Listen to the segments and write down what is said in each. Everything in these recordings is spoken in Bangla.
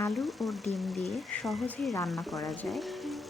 আলু ও ডিম দিয়ে সহজেই রান্না করা যায়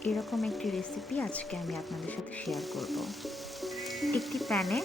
এরকম একটি রেসিপি আজকে আমি আপনাদের সাথে শেয়ার করব। একটি প্যানে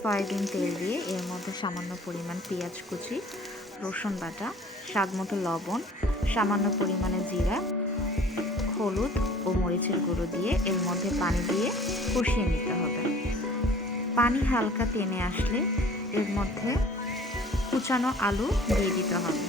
সয়াবিন তেল দিয়ে এর মধ্যে সামান্য পরিমাণ পেঁয়াজ কুচি, রসুন বাটা, স্বাদমতো লবণ, সামান্য পরিমাণে জিরা, হলুদ ও মরিচের গুঁড়ো দিয়ে এর মধ্যে পানি দিয়ে কষিয়ে নিতে হবে। পানি হালকা টেনে আসলে এর মধ্যে কুচানো আলু দিয়ে দিতে হবে।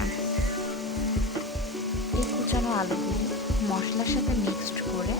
এই কুচানো আলুগুলি মশলার সাথে মিক্সড করে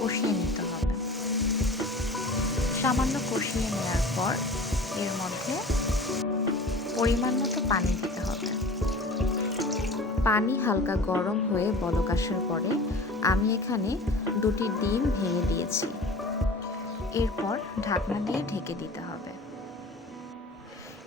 কষিয়ে নিতে হবে। সামান্য কষিয়ে নেওয়ার পর এর মধ্যে পরিমাণ মতো পানি দিতে হবে। পানি হালকা গরম হয়ে বলক আসার পরে আমি এখানে 2টি ডিম ভেঙে দিয়েছি। এরপর ঢাকনা দিয়ে ঢেকে দিতে হবে।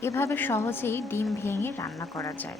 এভাবে সহজেই ডিম ভেঙে রান্না করা যায়,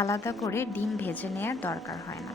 আলাদা করে ডিম ভেজে নেওয়ার দরকার হয় না।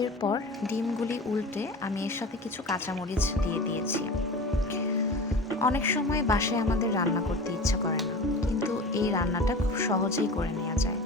এরপর ডিমগুলি উল্টে আমি এর সাথে কিছু কাঁচামরিচ দিয়ে দিয়েছি। অনেক সময় বাসায় আমাদের রান্না করতে ইচ্ছা করে না, কিন্তু এই রান্নাটা খুব সহজেই করে নেওয়া যায়।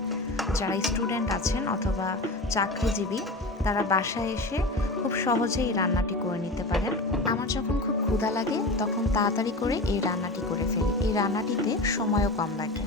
যারা স্টুডেন্ট আছেন অথবা চাকরিজীবী, তারা বাসায় এসে খুব সহজেই এই রান্নাটি করে নিতে পারেন। আমার যখন খুব ক্ষুধা লাগে তখন তাড়াতাড়ি করে এই রান্নাটি করে ফেলি। এই রান্নাটিতে সময়ও কম লাগে।